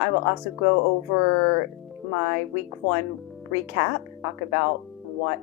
I will also go over my week 1 recap, talk about what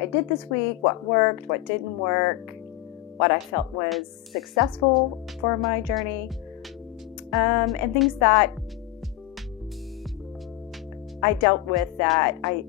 I did this week, what worked, what didn't work, what I felt was successful for my journey, and things that I dealt with that I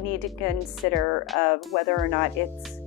need to consider of whether or not it's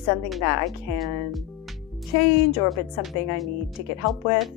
something that I can change or if it's something I need to get help with.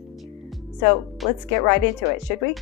So let's get right into it, should we?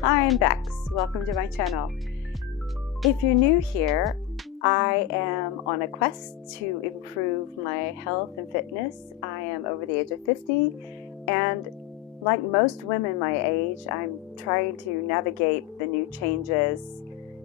Hi, I'm Bex. Welcome to my channel. If you're new here, I am on a quest to improve my health and fitness. I am over the age of 50, and like most women my age, I'm trying to navigate the new changes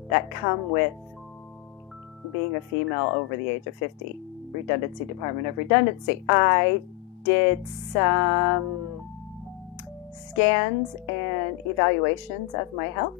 that come with being a female over the age of 50. Redundancy, Department of Redundancy. I did some scans and evaluations of my health,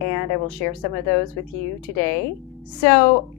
and I will share some of those with you today. So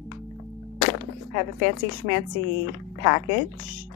I have a fancy schmancy package,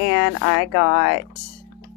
and I got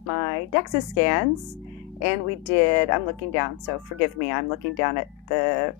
my DEXA scans, and we did, I'm looking down, so forgive me, I'm looking down at the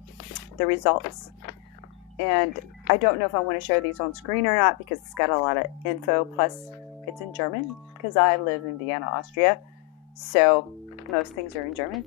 results, and I don't know if I want to share these on screen or not because it's got a lot of info, plus it's in German because I live in Vienna, Austria. So most things are in German.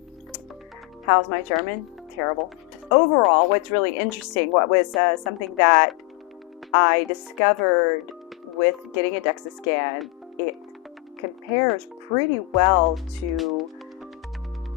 How's my German? Terrible. Overall, what's really interesting, what was something that I discovered with getting a DEXA scan, it compares pretty well to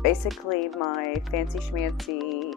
basically my fancy schmancy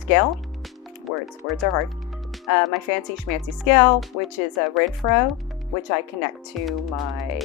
scale. Words are hard. My fancy schmancy scale, which is a Renfro, which I connect to my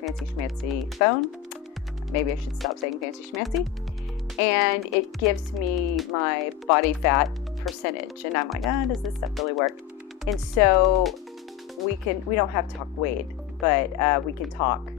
fancy schmancy phone. Maybe I should stop saying fancy schmancy. And it gives me my body fat percentage. And I'm like, does this stuff really work? And so we don't have to talk weight, but we can talk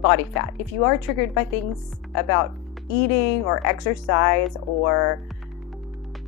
body fat. If you are triggered by things about eating or exercise or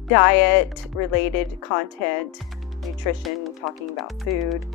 diet related content, nutrition, talking about food,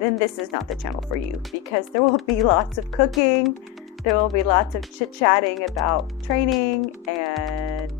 then this is not the channel for you, because there will be lots of cooking, there will be lots of chit-chatting about training and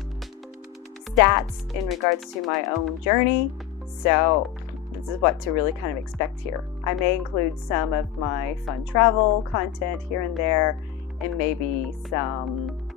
stats in regards to my own journey. So this is what to really kind of expect here. I may include some of my fun travel content here and there, and maybe some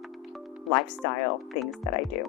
lifestyle things that I do.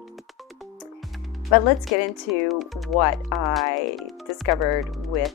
But let's get into what I discovered with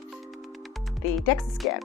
the DEXA scan.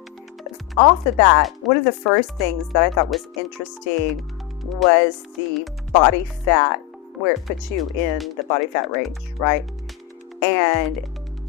Off the bat, one of the first things that I thought was interesting was the body fat, where it puts you in the body fat range, right? And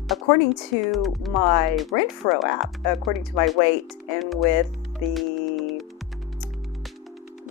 according to my Renfro app, according to my weight, and with the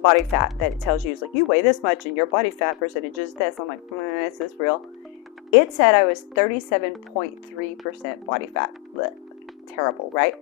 body fat that it tells you, is like, you weigh this much and your body fat percentage is this. I'm like, is this real? It said I was 37.3% body fat. Blech. Terrible, right?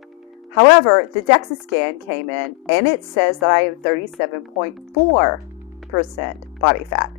However, the DEXA scan came in and it says that I am 37.4% body fat.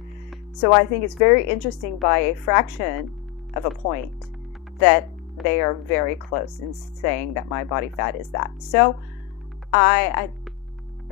So I think it's very interesting by a fraction of a point that they are very close in saying that my body fat is that. So I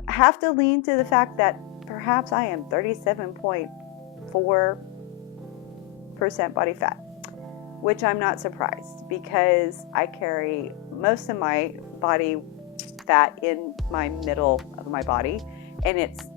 have to lean to the fact that perhaps I am 37.4% body fat, which I'm not surprised, because I carry most of my body fat in my middle of my body, and it's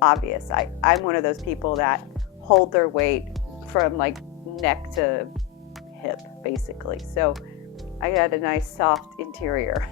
obvious. I'm one of those people that hold their weight from like neck to hip, basically. So I got a nice soft interior.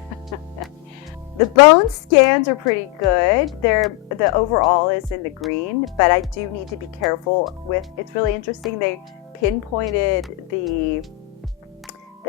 The bone scans are pretty good. The overall is in the green, but I do need to be careful with, it's really interesting. They pinpointed the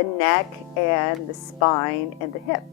neck and the spine and the hip.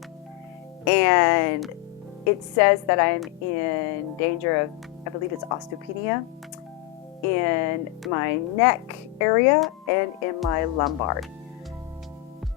And it says that I'm in danger of, I believe it's osteopenia in my neck area and in my lumbar.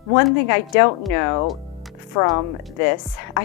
One thing I don't know from this, I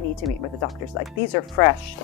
need to meet with the doctors. Like, these are fresh,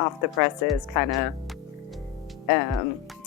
off the presses kind of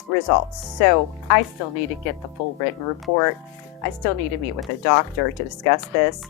results. So I still need to get the full written report. I still need to meet with a doctor to discuss this.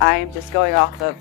I am just going off of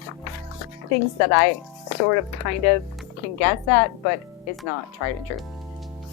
things that I sort of kind of can guess at, but is not tried and true.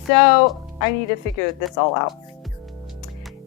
So I need to figure this all out.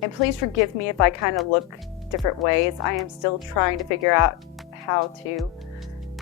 And please forgive me if I kind of look different ways. I am still trying to figure out how to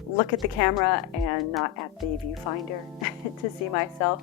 look at the camera and not at the viewfinder to see myself.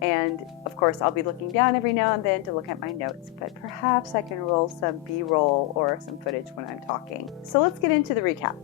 And of course, I'll be looking down every now and then to look at my notes, but perhaps I can roll some B-roll or some footage when I'm talking. So let's get into the recap.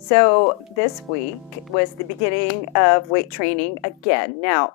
So this week was the beginning of weight training again. Now,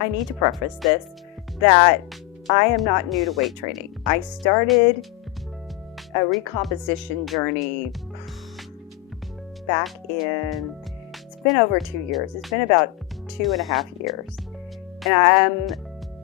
I need to preface this that I am not new to weight training. I started a recomposition journey back in, it's been over 2 years. It's been about 2.5 years. And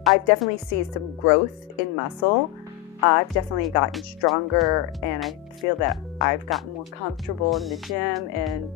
I've definitely seen some growth in muscle. I've definitely gotten stronger, and I feel that I've gotten more comfortable in the gym and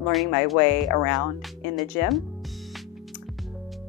learning my way around in the gym.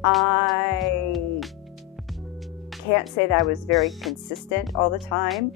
I can't say that I was very consistent all the time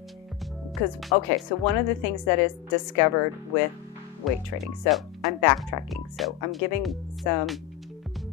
because, okay, so one of the things that is discovered with weight training, so I'm backtracking, so I'm giving some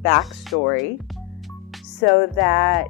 backstory so that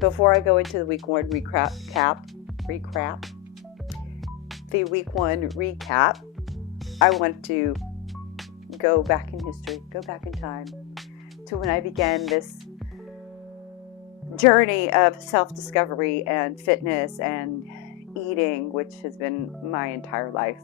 before I go into the week one recap, I want to go back in history, go back in time to when I began this journey of self-discovery and fitness and eating, which has been my entire life,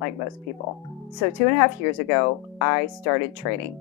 like most people. So 2.5 years ago, I started training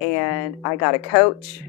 and I got a coach.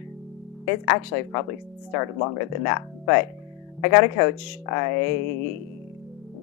It's actually probably started longer than that, but I got a coach. I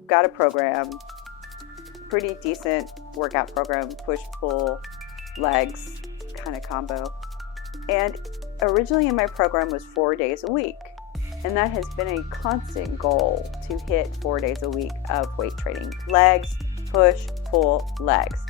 got a program, pretty decent workout program, push, pull, legs kind of combo. And originally in my program was 4 days a week. And that has been a constant goal to hit 4 days a week of weight training. Legs, push, pull, legs.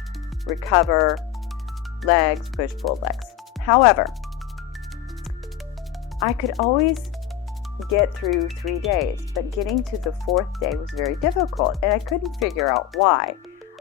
Recover, legs, push, pull, legs. However, I could always get through 3 days, but getting to the 4th day was very difficult, and I couldn't figure out why.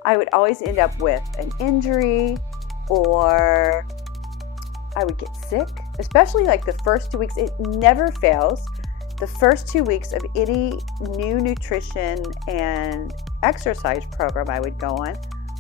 I would always end up with an injury, or I would get sick, especially like the first 2 weeks. It never fails. The first 2 weeks of any new nutrition and exercise program I would go on,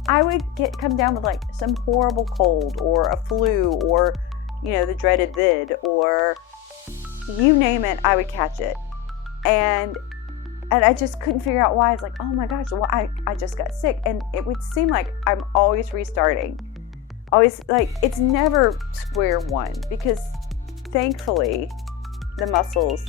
I would come down with like some horrible cold or a flu or, the dreaded vid, or you name it, I would catch it. And I just couldn't figure out why. It's like, oh my gosh, well, I just got sick. And it would seem like I'm always restarting. Always, like, it's never square one, because thankfully the muscles,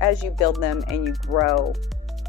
as you build them and you grow,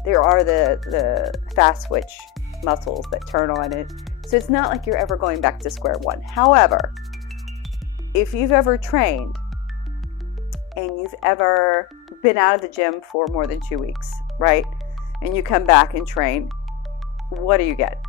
there are the fast switch muscles that turn on it. So it's not like you're ever going back to square one. However, if you've ever trained and you've ever been out of the gym for more than 2 weeks, right? And you come back and train, what do you get?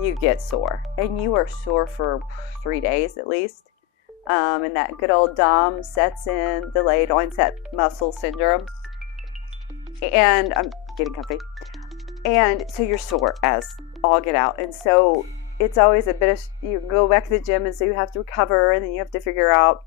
You get sore. And you are sore for 3 days at least. And that good old DOM sets in, delayed onset muscle syndrome. And I'm getting comfy. And so you're sore as all get out. And so it's always a bit of, you go back to the gym and so you have to recover, and then you have to figure out,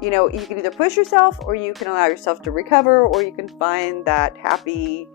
you can either push yourself, or you can allow yourself to recover, or you can find that happy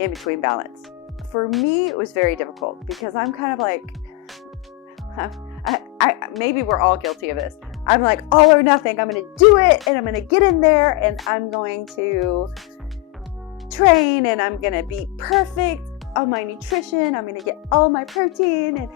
in-between balance. for me, it was very difficult because I'm kind of like, maybe we're all guilty of this. I'm like all or nothing. I'm going to do it, and I'm going to get in there, and I'm going to train, and I'm going to be perfect on my nutrition. I'm going to get all my protein, and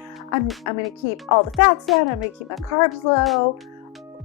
I'm going to keep all the fats down. I'm going to keep my carbs low.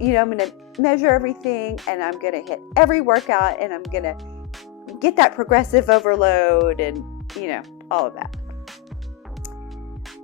I'm going to measure everything, and I'm going to hit every workout, and I'm going to get that progressive overload, and all of that.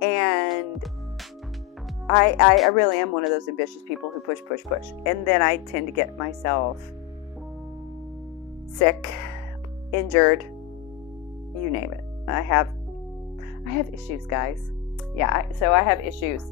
And I really am one of those ambitious people who push. And then I tend to get myself sick, injured, you name it. I have issues, guys. Yeah, so I have issues.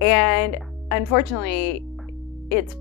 And unfortunately, it's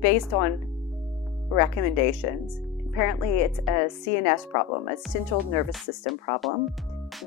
based on recommendations. Apparently, it's a CNS problem, a central nervous system problem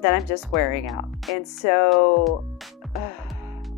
that I'm just wearing out. And so,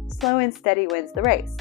slow and steady wins the race.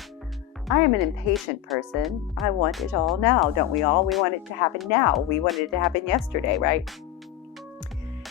I am an impatient person. I want it all now, don't we all? We want it to happen now. We wanted it to happen yesterday, right?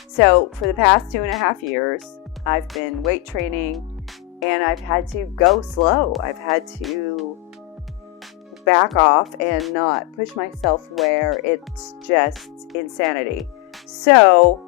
So for the past 2.5 years, I've been weight training, and I've had to go slow. I've had to back off and not push myself where it's just insanity. So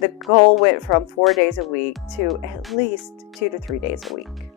the goal went from 4 days a week to at least 2 to 3 days a week.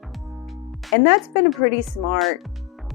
And that's been a pretty smart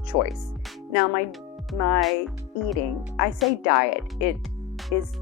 choice. Now my eating, I say diet, it is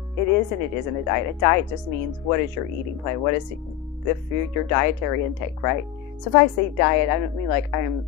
and it isn't a diet. A diet just means, what is your eating plan? What is the food, your dietary intake, right? So if I say diet, I don't mean like I'm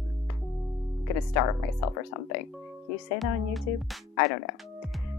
going to starve myself or something. Can you say that on YouTube? I don't know.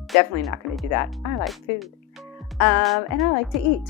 Definitely not going to do that. I like food. And I like to eat.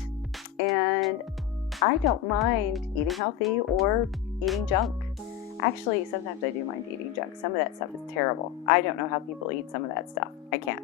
And I don't mind eating healthy or eating junk. Actually, sometimes I do mind eating junk. Some of that stuff is terrible. I don't know how people eat some of that stuff. I can't.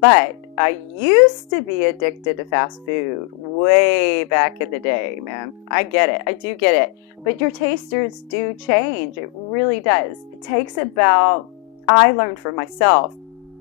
But I used to be addicted to fast food way back in the day, man. I get it. I do get it. But your tasters do change. It really does. It takes about, I learned for myself,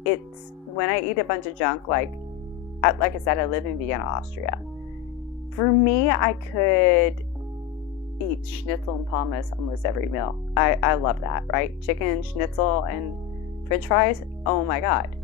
it's when I eat a bunch of junk, like I said, I live in Vienna, Austria. For me, I could eat schnitzel and pommes almost every meal. I love that, right? Chicken, schnitzel, and french fries. Oh my God,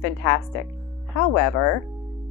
fantastic. However,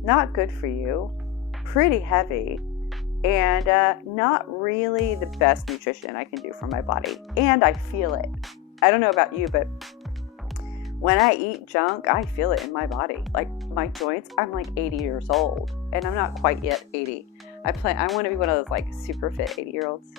not good for you, pretty heavy, and not really the best nutrition I can do for my body. And I feel it. I don't know about you, but when I eat junk, I feel it in my body. Like my joints, I'm like 80 years old, and I'm not quite yet 80. I want to be one of those like super fit 80-year-olds,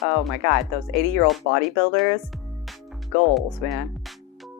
Oh my God, those 80-year-old bodybuilders, goals, man.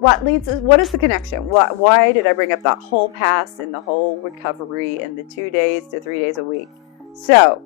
What is the connection? Why did I bring up that whole pass and the whole recovery and the 2 days to 3 days a week? So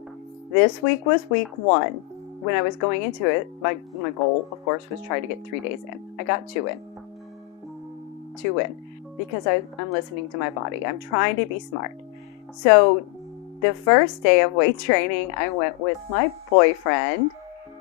this week was week 1. When I was going into it, my goal, of course, was try to get 3 days in. I got 2 in. 2 in. Because I'm listening to my body. I'm trying to be smart. So the first day of weight training, I went with my boyfriend,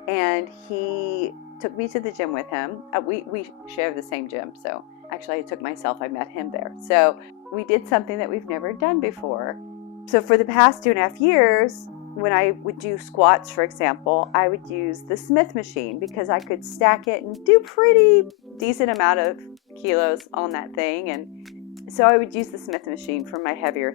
and he took me to the gym with him. We share the same gym, so actually I took myself, I met him there. So we did something that we've never done before. So for the past 2.5 years, when I would do squats, for example, I would use the Smith machine because I could stack it and do pretty decent amount of kilos on that thing. And so I would use the Smith machine for my heavier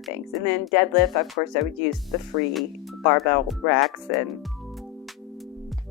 things. And then deadlift, of course, I would use the free barbell racks and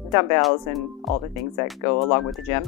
dumbbells and all the things that go along with the gym.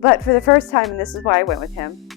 But for the first time, and this is why I went with him,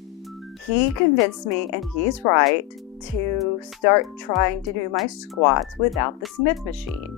he convinced me, and he's right, to start trying to do my squats without the Smith machine.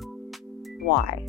Why?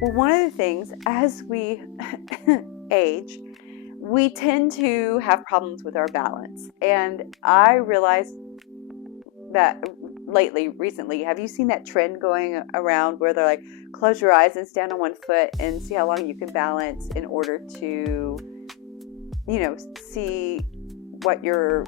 Well, one of the things, as we age, we tend to have problems with our balance. And I realized that recently, have you seen that trend going around where they're like, close your eyes and stand on one foot and see how long you can balance in order to, see what your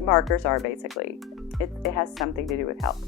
markers are, basically. It has something to do with health.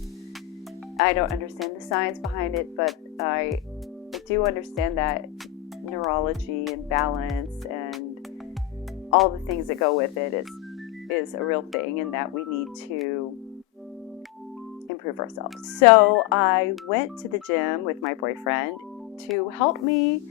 I don't understand the science behind it, but I do understand that neurology and balance and all the things that go with it is is a real thing and that we need to improve ourselves. So I went to the gym with my boyfriend to help me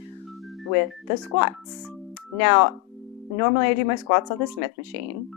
with the squats. Now, normally I do my squats on the Smith machine.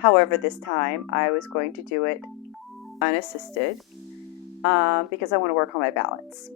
However, this time I was going to do it unassisted because I want to work on my balance.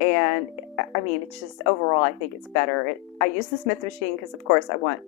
And I mean, it's just overall, I think it's better. I use the Smith machine because, of course, I want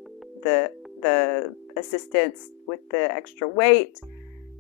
the assistance with the extra weight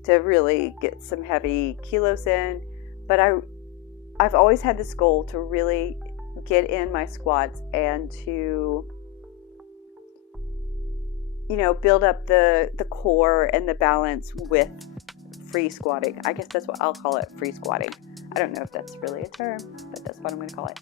to really get some heavy kilos in. But I've always had this goal to really get in my squats and to, you know, build up the core and the balance with free squatting. I guess that's what I'll call it, free squatting. I don't know if that's really a term, but that's what I'm going to call it.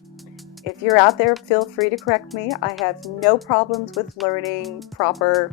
If you're out there, feel free to correct me. I have no problems with learning proper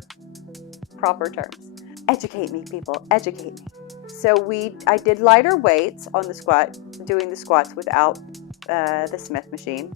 terms. Educate me, people. Educate me. So I did lighter weights on the squat, doing the squats without the Smith machine,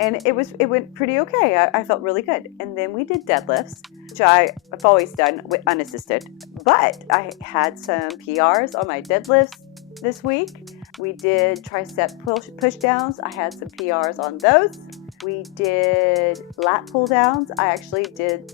and it went pretty okay. I felt really good. And then we did deadlifts, which I've always done unassisted, but I had some PRs on my deadlifts this week. We did tricep push downs. I had some PRs on those. We did lat pull downs. I actually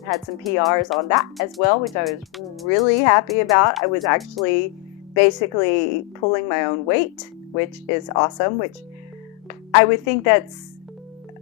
had some PRs on that as well, which I was really happy about. I was actually basically pulling my own weight, which is awesome, which I would think that's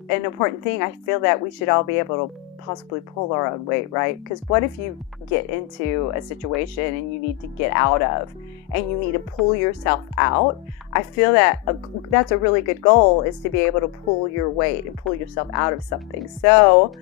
an important thing. I feel that we should all be able to possibly pull our own weight, right? Because what if you get into a situation and you need to get out of and you need to pull yourself out? I feel that that's a really good goal, is to be able to pull your weight and pull yourself out of something. So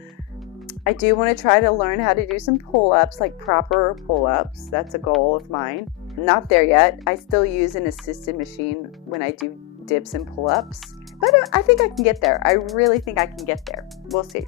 I do want to try to learn how to do some pull-ups, like proper pull-ups. That's a goal of mine. Not there yet. I still use an assisted machine when I do dips and pull-ups, but I think I can get there. I really think I can get there. We'll see.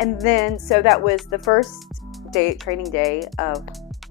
And then, so that was the first training day of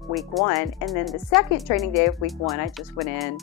week 1. And then the second training day of week 1, I just went in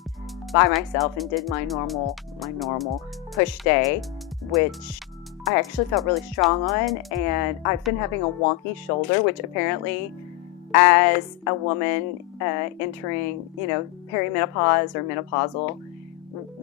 by myself and did my normal push day, which I actually felt really strong on. And I've been having a wonky shoulder, which apparently, as a woman entering, perimenopause or menopausal,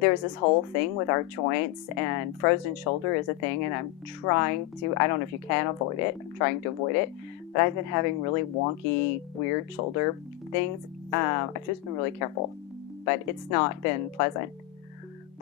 there's this whole thing with our joints, and frozen shoulder is a thing, and I'm trying to, I don't know if you can avoid it, I'm trying to avoid it, but I've been having really wonky, weird shoulder things. I've just been really careful, but it's not been pleasant.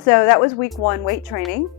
So that was week 1 weight training.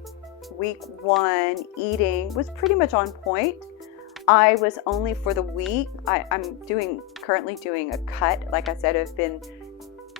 Week 1 eating was pretty much on point. I was only for the week, I'm currently doing a cut. Like I said,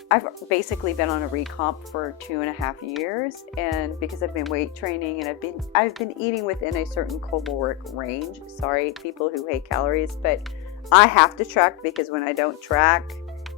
I've basically been on a recomp for 2.5 years, and because I've been weight training and I've been eating within a certain caloric range. Sorry, people who hate calories, but I have to track, because when I don't track,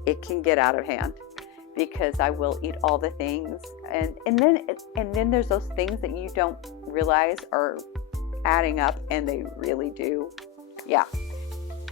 it can get out of hand, because I will eat all the things, and then there's those things that you don't realize are adding up, and they really do. Yeah.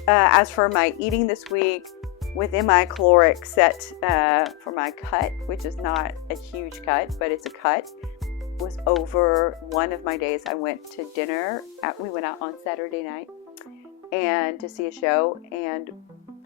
As for my eating this week, within my caloric set for my cut, which is not a huge cut, but it's a cut, was over one of my days. I went to dinner. We went out on Saturday night and to see a show, and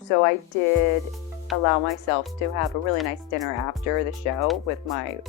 so I did allow myself to have a really nice dinner after the show with my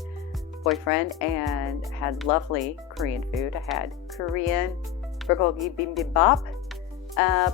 boyfriend, and had lovely Korean food. I had Korean bulgogi bibimbap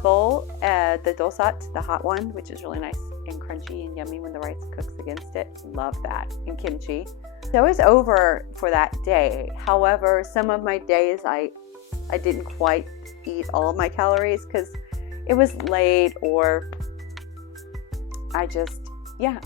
bowl, the dosat, the hot one, which is really nice and crunchy and yummy when the rice cooks against it. Love that. And kimchi. So it was over for that day. However, some of my days I didn't quite eat all of my calories because it was late, or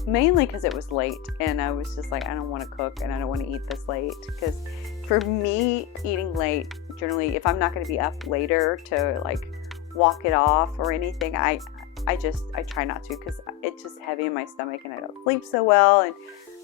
mainly because it was late, and I was just like, I don't want to cook and I don't want to eat this late. Because for me, eating late, generally, if I'm not going to be up later to like walk it off or anything, I try not to, because it's just heavy in my stomach and I don't sleep so well, and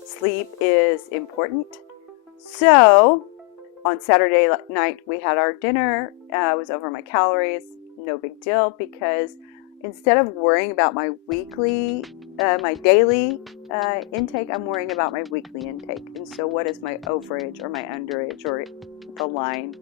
sleep is important. So on Saturday night we had our dinner. I was over my calories, no big deal, because instead of worrying about my daily intake, I'm worrying about my weekly intake. And so what is my overage or my underage, or the line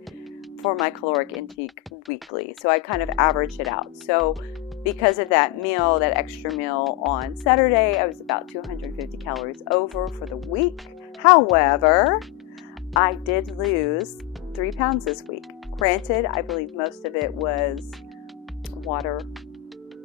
for my caloric intake weekly? So I kind of averaged it out. So because of that meal, that extra meal on Saturday, I was about 250 calories over for the week. However, I did lose 3 pounds this week. Granted, I believe most of it was water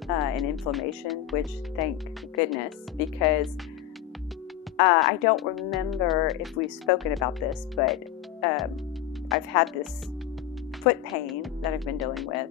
and inflammation, which thank goodness, because I don't remember if we've spoken about this, but I've had this foot pain that I've been dealing with.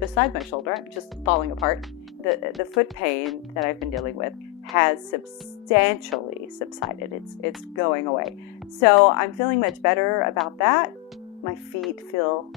Besides my shoulder, I'm just falling apart. The foot pain that I've been dealing with has substantially subsided. It's going away. So I'm feeling much better about that. My feet feel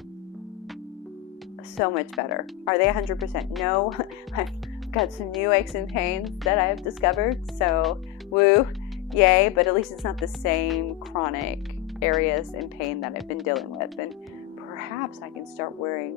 so much better. Are they 100%? No. I've got some new aches and pains that I've discovered. So woo, yay, but at least it's not the same chronic areas and pain that I've been dealing with. And perhaps I can start wearing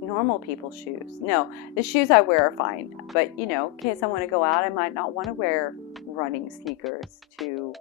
normal people's shoes. No, the shoes I wear are fine, but in case I want to go out, I might not want to wear running sneakers to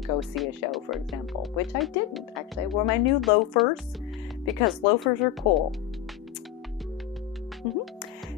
go see a show, for example, which I didn't. Actually, I wore my new loafers because loafers are cool.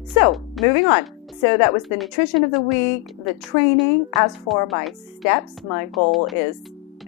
So moving on. So that was the nutrition of the week, the training. As for my steps, my goal is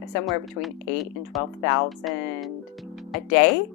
somewhere between 8,000 and 12,000 a day.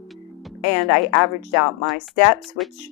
And I averaged out my steps, which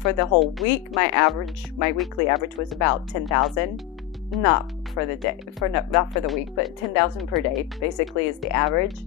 for the whole week, my weekly average was about 10,000. Not for the day, not for the week, but 10,000 per day basically is the average.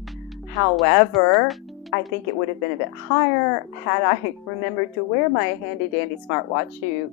However, I think it would have been a bit higher had I remembered to wear my handy dandy smartwatch who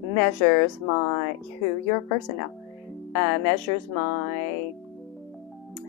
measures you're a person now, measures my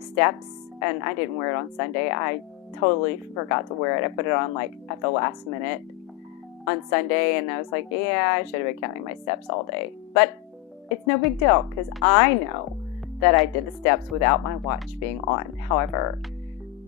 steps, and I didn't wear it on Sunday. I totally forgot to wear it. I put it on at the last minute on Sunday, and I was like, yeah, I should have been counting my steps all day. But it's no big deal because I know that I did the steps without my watch being on. However,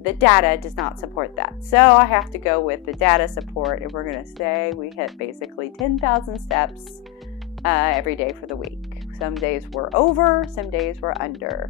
the data does not support that. So I have to go with the data support, and we're going to say we hit basically 10,000 steps every day for the week. Some days we're over, some days we're under.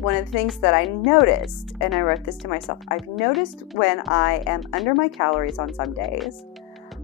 One of the things that I noticed, and I wrote this to myself, I've noticed when I am under my calories on some days,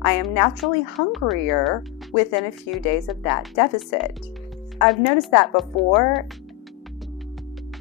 I am naturally hungrier within a few days of that deficit. I've noticed that before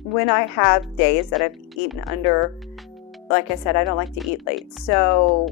when I have days that I've eaten under. Like I said, I don't like to eat late. So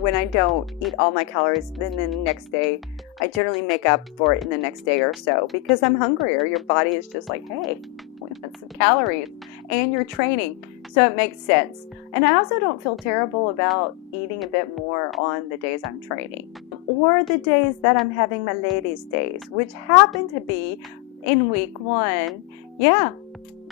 when I don't eat all my calories, then the next day, I generally make up for it in the next day or so because I'm hungrier. Your body is just like, hey, we want some calories, and you're training. So it makes sense. And I also don't feel terrible about eating a bit more on the days I'm training or the days that I'm having my ladies' days, which happen to be in week 1. Yeah,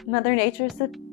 Mother Nature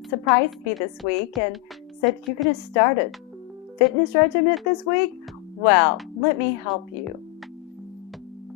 surprised me this week and said, you're going to start a fitness regimen this week? Well, let me help you.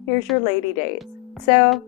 Here's your lady days. So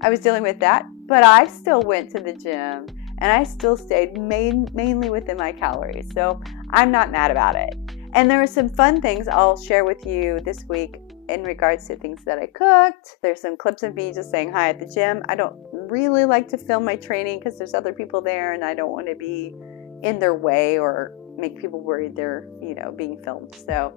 I was dealing with that, but I still went to the gym and I still stayed mainly within my calories. So I'm not mad about it. And there are some fun things I'll share with you this week in regards to things that I cooked. There's some clips of me just saying hi at the gym. I don't really like to film my training because there's other people there and I don't want to be in their way or make people worried they're, being filmed. So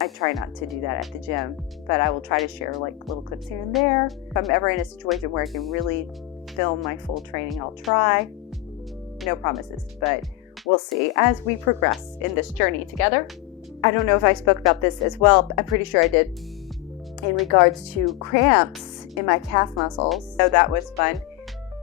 I try not to do that at the gym, but I will try to share little clips here and there. If I'm ever in a situation where I can really film my full training, I'll try. No promises, but we'll see as we progress in this journey together. I don't know if I spoke about this as well. I'm pretty sure I did in regards to cramps in my calf muscles. So that was fun.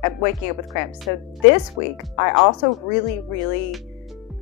I'm waking up with cramps. So this week, I also really, really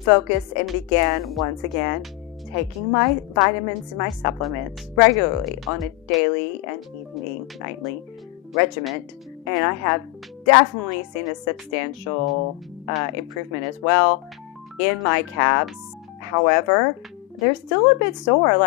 focused and began once again taking my vitamins and my supplements regularly on a daily and nightly regimen. And I have definitely seen a substantial improvement as well in my calves. However, they're still a bit sore.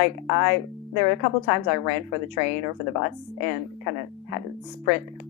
There were a couple of times I ran for the train or for the bus and kind of had to sprint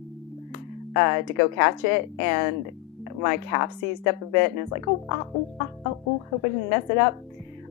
to go catch it. And my calf seized up a bit and it was like, hope I didn't mess it up.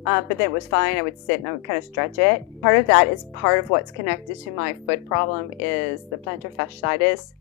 But then it was fine. I would sit and I would kind of stretch it. Part of that is part of what's connected to my foot problem is the plantar fasciitis.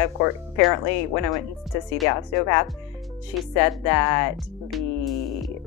Of course, apparently when I went to see the osteopath, she said that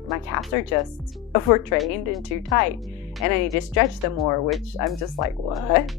my calves are just overtrained and too tight. and I need to stretch them more, which I'm just like, what?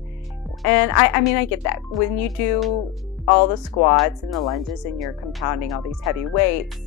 And I mean, I get that. When you do all the squats and the lunges and you're compounding all these heavy weights,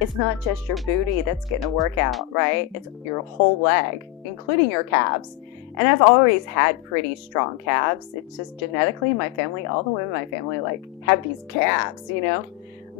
it's not just your booty that's getting a workout, right? It's your whole leg, including your calves. And I've always had pretty strong calves. It's just genetically in my family, all the women in my family like have these calves, you know?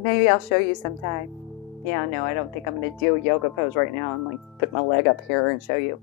Maybe I'll show you sometime. Yeah, no, I don't think I'm going to do a yoga pose right now and like put my leg up here and show you.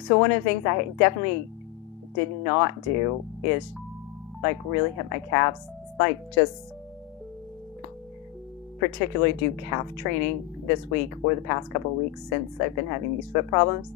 So one of the things I definitely did not do is like really hit my calves, like just particularly do calf training this week or the past couple of weeks since I've been having these foot problems.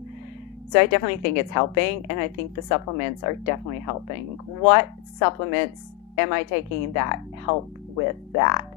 So I definitely think it's helping, and I think the supplements are definitely helping. What supplements am I taking that help with that?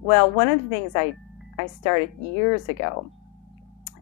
Well, one of the things I started years ago,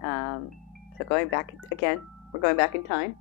so going back again, we're going back in time.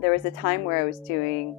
There was a time where I was doing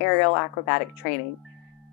aerial acrobatic training.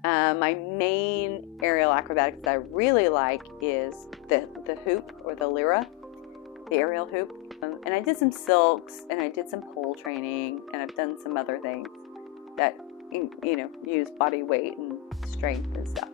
My main aerial acrobatics that I really like is the hoop or the lyra, the aerial hoop. And I did some silks and I did some pole training and I've done some other things that, you know, use body weight and strength and stuff.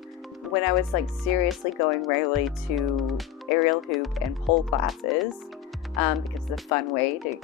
When I was like seriously going regularly to aerial hoop and pole classes, because it's a fun way to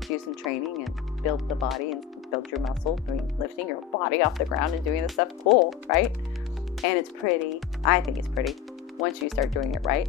do some training and build the body and build your muscle, lifting your body off the ground and doing this stuff, cool, right? And it's pretty. I think it's pretty once you start doing it right.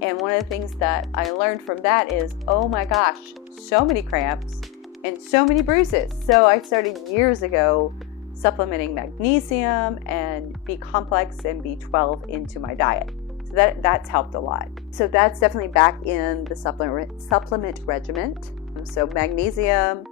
And one of the things that I learned from that is, oh my gosh, so many cramps and so many bruises. So I started years ago supplementing magnesium and B complex and B12 into my diet. So that's helped a lot. So that's definitely back in the supplement regimen. So magnesium,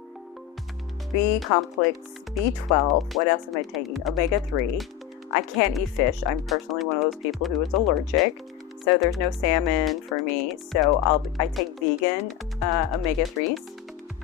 B complex, B12, what else am I taking? Omega-3. I can't eat fish. I'm personally one of those people who is allergic. So there's no salmon for me. So I take vegan omega-3s,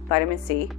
vitamin C,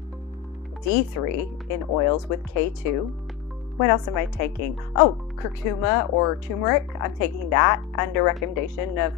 D3 in oils with K2. What else am I taking? Oh, curcuma or turmeric. I'm taking that under recommendation of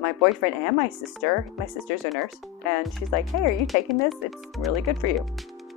my boyfriend and my sister. My sister's a nurse. And she's like, hey, are you taking this? It's really good for you.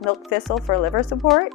Milk thistle for liver support.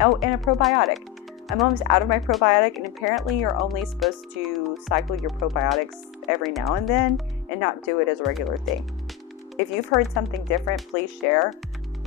Oh, and a probiotic. I'm almost out of my probiotic, and apparently you're only supposed to cycle your probiotics every now and then and not do it as a regular thing. If you've heard something different, please share.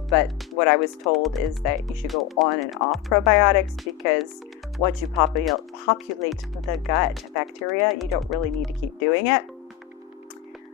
But what I was told is that you should go on and off probiotics because once you populate the gut bacteria, you don't really need to keep doing it.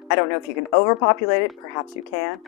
I don't know if you can overpopulate it. Perhaps you can.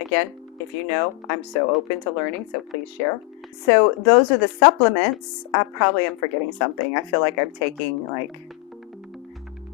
Again, if you know, I'm so open to learning, so please share. So those are the supplements. I probably am forgetting something. I feel like I'm taking like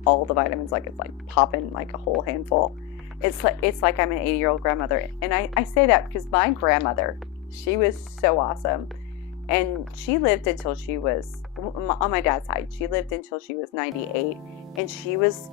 all the vitamins, like it's like popping like a whole handful. It's like I'm an 80-year-old grandmother. And I say that because my grandmother, she was so awesome. And she lived until she was, on my dad's side, she lived until she was 98. And she was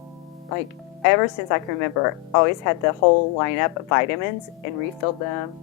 like, ever since I can remember, always had the whole lineup of vitamins and refilled them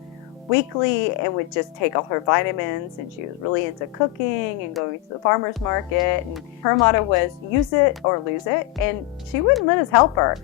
weekly and would just take all her vitamins. And she was really into cooking and going to the farmer's market. And her motto was use it or lose it. And she wouldn't let us help her.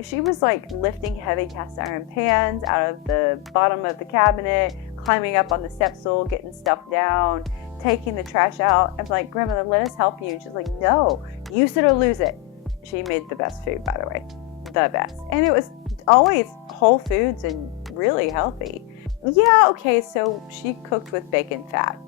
She was like lifting heavy cast iron pans out of the bottom of the cabinet, climbing up on the step stool, getting stuff down, taking the trash out. I'm like, grandmother, let us help you. And she's like, no, use it or lose it. She made the best food, by the way, the best. And it was always whole foods and really healthy. Yeah, okay, so she cooked with bacon fat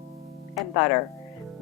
and butter.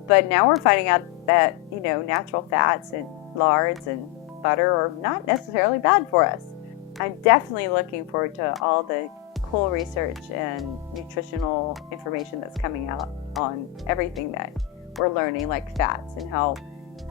But now we're finding out that, you know, natural fats and lards and butter are not necessarily bad for us. I'm definitely looking forward to all the cool research and nutritional information that's coming out on everything that we're learning, like fats and how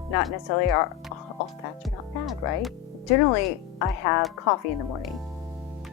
not necessarily all fats are not bad, right? Generally, I have coffee in the morning,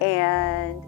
and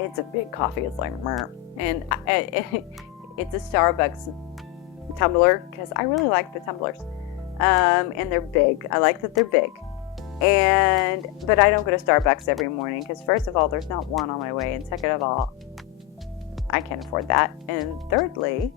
it's a big coffee. It's like, and it's a Starbucks tumbler because I really like the tumblers, and they're big. I like that they're big, but I don't go to Starbucks every morning because first of all, there's not one on my way, and second of all, I can't afford that, and thirdly,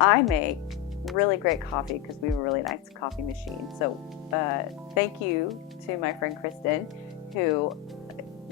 I make really great coffee because we have a really nice coffee machine. So thank you to my friend Kristen, who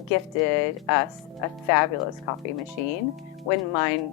gifted us a fabulous coffee machine when mine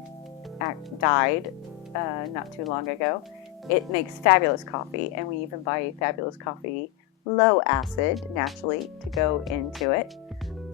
died not too long ago. It makes fabulous coffee, and we even buy fabulous coffee, low acid, naturally, to go into it.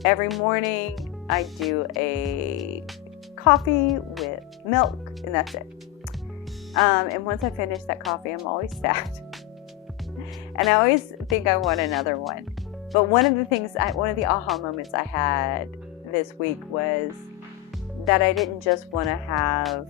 Every morning I do a coffee with milk, and that's it. And once I finish that coffee, I'm always sad. And I always think I want another one. But one of the aha moments I had this week was that I didn't just want to have,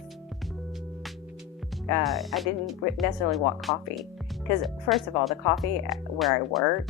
I didn't necessarily want coffee. Because first of all, the coffee where I work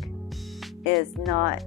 is not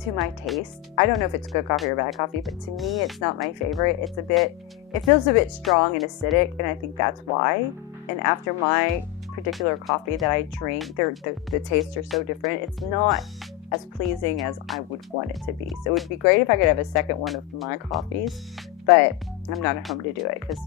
to my taste. I don't know if it's good coffee or bad coffee, but to me, it's not my favorite. It feels a bit strong and acidic, and I think that's why. And after my particular coffee that I drink, the tastes are so different. It's not as pleasing as I would want it to be. So it would be great if I could have a second one of my coffees, but I'm not at home to do it because,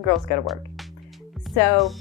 girls got to work. So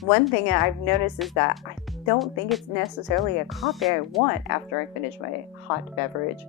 one thing I've noticed is that I don't think it's necessarily a coffee I want after I finish my hot beverage.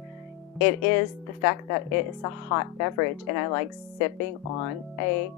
It is the fact that it is a hot beverage, and I like sipping on it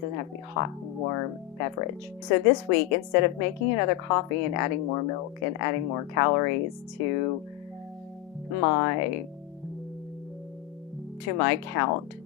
doesn't have to be hot, warm beverage. So this week, instead of making another coffee and adding more milk and adding more calories to my count,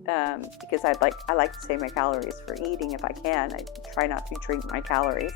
because I like to save my calories for eating if I can. I try not to drink my calories.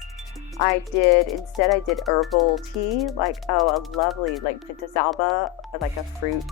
Instead I did herbal tea, a lovely, Ventus alba, like a fruit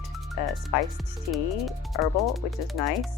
spiced tea, herbal, which is nice.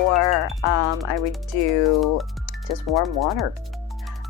Or I would do just warm water.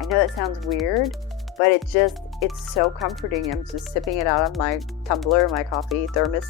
I know that sounds weird, but it's so comforting. I'm just sipping it out of my tumbler, my coffee thermos,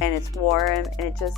and it's warm, and it just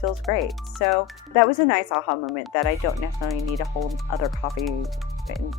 feels great. So that was a nice aha moment, that I don't necessarily need a whole other coffee and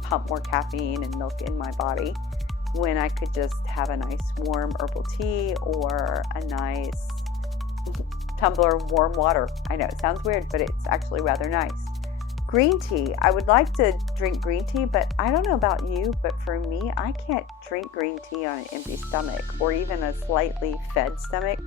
pump more caffeine and milk in my body, when I could just have a nice warm herbal tea or a nice tumbler of warm water. I know it sounds weird, but it's actually rather nice. Green tea. I would like to drink green tea, but I don't know about you, but for me, I can't drink green tea on an empty stomach or even a slightly fed stomach.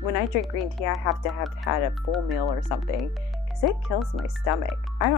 When I drink green tea, I have to have had a full meal or something, because it kills my stomach. I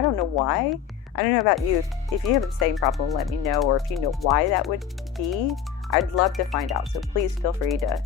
don't know why. I don't know about you. If you have the same problem, let me know, or if you know why that would be, I'd love to find out. So please feel free to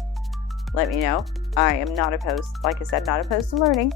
let me know. I am not opposed, like I said, not opposed to learning.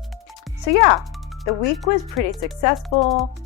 So yeah, the week was pretty successful.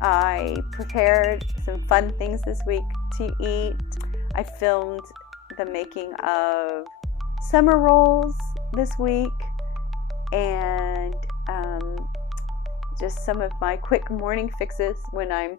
I prepared some fun things this week to eat. I filmed the making of summer rolls this week, and just some of my quick morning fixes when I'm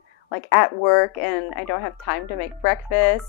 at work and I don't have time to make breakfast.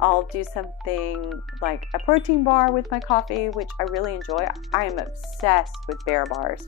I'll do something like a protein bar with my coffee, which I really enjoy. I am obsessed with Bear bars.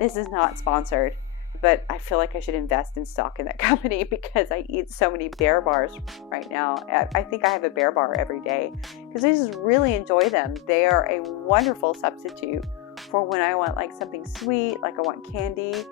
This is not sponsored, but I feel like I should invest in stock in that company because I eat so many Bear bars right now. I think I have a Bear bar every day because I just really enjoy them. They are a wonderful substitute for when I want something sweet, I want candy,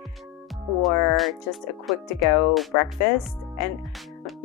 or just a quick to go breakfast. And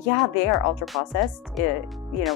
yeah, they are ultra processed,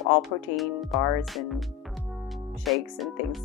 all protein bars and shakes and things.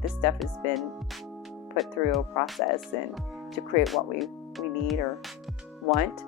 This stuff has been put through a process and to create what we need or want.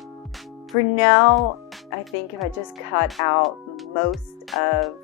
For now, I think if I just cut out most of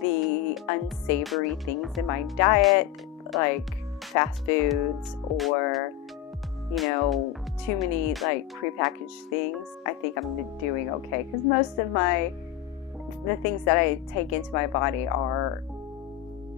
the unsavory things in my diet, like fast foods or too many prepackaged things, I think I'm doing okay, because most of the things that I take into my body are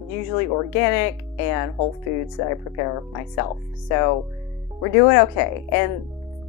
usually organic and whole foods that I prepare myself. So we're doing okay. And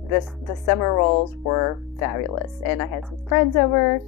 the summer rolls were fabulous, and I had some friends over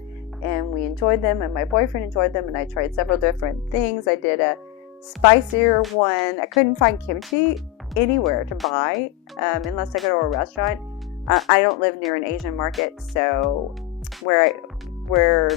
and we enjoyed them, and my boyfriend enjoyed them, and I tried several different things. I did a spicier one. I couldn't find kimchi anywhere to buy unless I go to a restaurant. I don't live near an Asian market, so where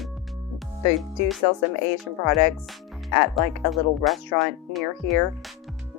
they do sell some Asian products at a little restaurant near here,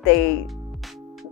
they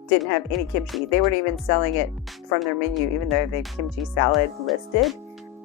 didn't have any kimchi. They weren't even selling it from their menu, even though they have kimchi salad listed.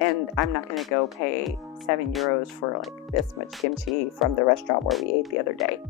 And I'm not going to go pay €7 for like this much kimchi from the restaurant where we ate the other day.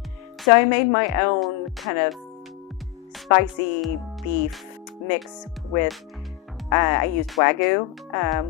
So I made my own kind of spicy beef mix with, I used Wagyu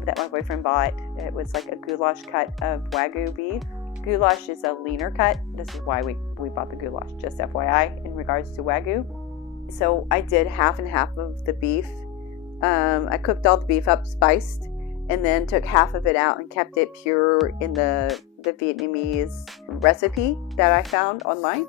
that my boyfriend bought. It was like a goulash cut of Wagyu beef. Goulash is a leaner cut. This is why we bought the goulash, just FYI, in regards to Wagyu. So I did half and half of the beef. I cooked all the beef up, spiced, and then took half of it out and kept it pure in the Vietnamese recipe that I found online.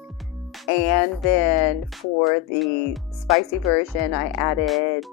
And then for the spicy version, I added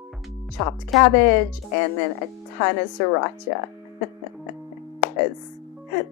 chopped cabbage and then a ton of sriracha.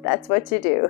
That's what you do.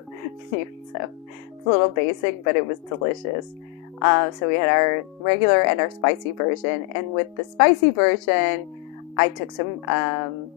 So it's a little basic, but it was delicious. So we had our regular and our spicy version. And with the spicy version, I took some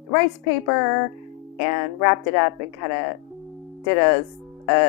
rice paper and wrapped it up and kind of did a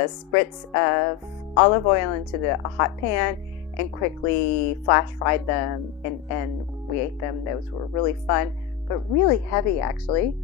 spritz of olive oil into a hot pan and quickly flash fried them, and we ate them. Those were really fun, but really heavy actually.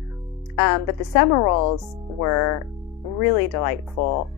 But the summer rolls were really delightful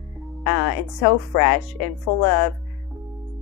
and so fresh and full of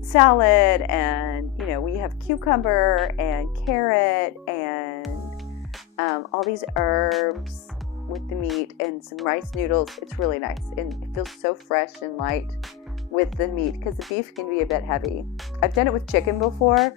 salad, and we have cucumber and carrot and all these herbs with the meat and some rice noodles. It's really nice, and it feels so fresh and light with the meat because the beef can be a bit heavy. I've done it with chicken before,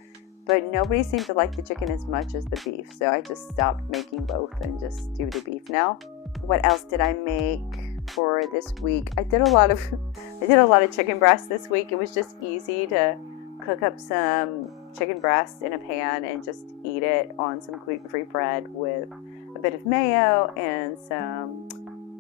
but nobody seemed to like the chicken as much as the beef, so I just stopped making both and just do the beef now. What else did I make for this week? I did a lot of chicken breast this week. It was just easy to cook up some chicken breast in a pan and just eat it on some gluten-free bread with a bit of mayo and some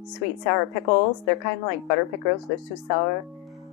sweet sour pickles. They're kind of like butter pickles. They're so sour.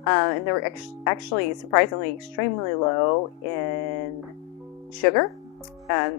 And they're actually surprisingly extremely low in sugar.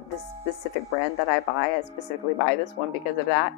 This specific brand that I buy, I specifically buy this one because of that.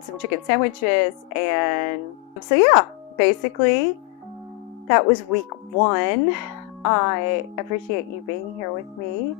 Some chicken sandwiches, and so yeah, basically that was week 1. I appreciate you being here with me.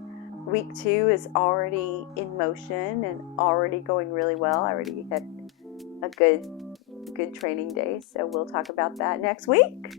Week 2 is already in motion and already going really well. I already had a good training day, so we'll talk about that next week.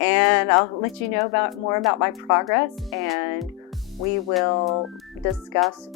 And I'll let you know more about my progress, and we will discuss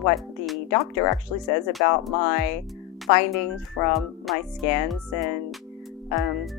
what the doctor actually says about my findings from my scans and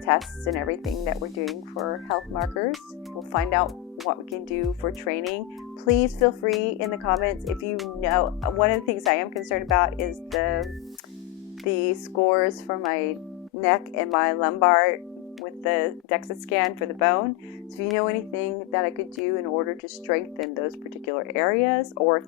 tests and everything that we're doing for health markers. We'll find out what we can do for training. Please feel free in the comments if you know. One of the things I am concerned about is the scores for my neck and my lumbar with the DEXA scan for the bone. So if you know anything that I could do in order to strengthen those particular areas, or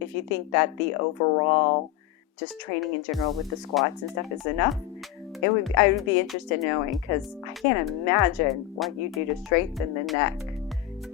if you think that the overall just training in general with the squats and stuff is enough, I would be interested in knowing, because I can't imagine what you do to strengthen the neck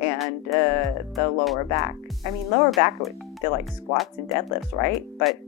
and the lower back. I mean, lower back would feel like squats and deadlifts, right? But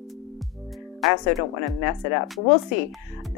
I also don't want to mess it up. We'll see.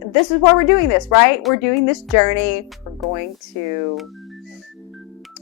This is why we're doing this, right? We're doing this journey. We're going to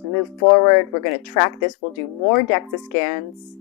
move forward. We're going to track this. We'll do more DEXA scans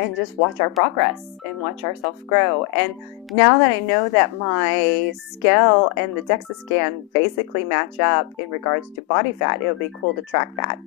and just watch our progress and watch ourselves grow. And now that I know that my scale and the DEXA scan basically match up in regards to body fat, it'll be cool to track that.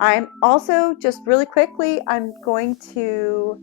I'm also, just really quickly, I'm going to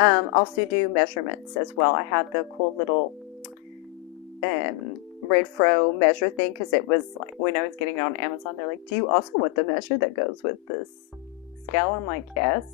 also do measurements as well. I had the cool little Red Fro measure thing, because it was like when I was getting it on Amazon, they're like, do you also want the measure that goes with this scale? I'm like, yes,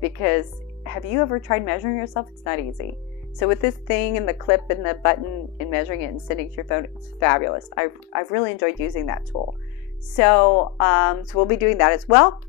because have you ever tried measuring yourself? It's not easy. So with this thing and the clip and the button and measuring it and sending it to your phone, it's fabulous. I've really enjoyed using that tool. So so we'll be doing that as well.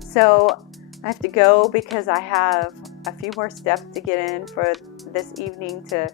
So I have to go because I have a few more steps to get in for this evening to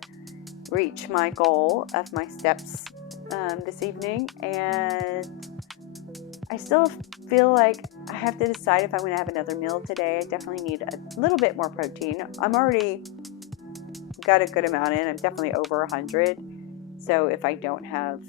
reach my goal of my steps this evening. And I still feel like I have to decide if I'm going to have another meal today. I definitely need a little bit more protein. I'm already got a good amount in. I'm definitely over 100. So if I don't have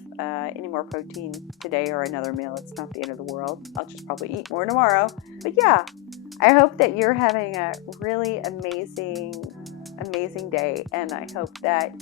any more protein today or another meal, it's not the end of the world. I'll just probably eat more tomorrow. But yeah, I hope that you're having a really amazing day. And I hope that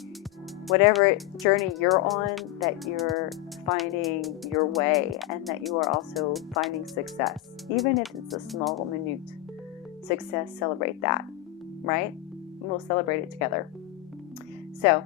whatever journey you're on, that you're finding your way and that you are also finding success. Even if it's a small, minute success, celebrate that, right? We'll celebrate it together. So,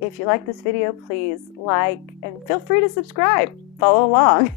if you like this video, please like and feel free to subscribe. Follow along.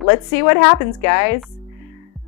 Let's see what happens, guys.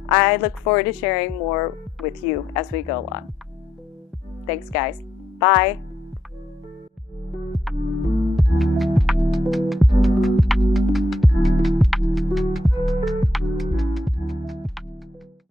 I look forward to sharing more with you as we go along. Thanks, guys. Bye.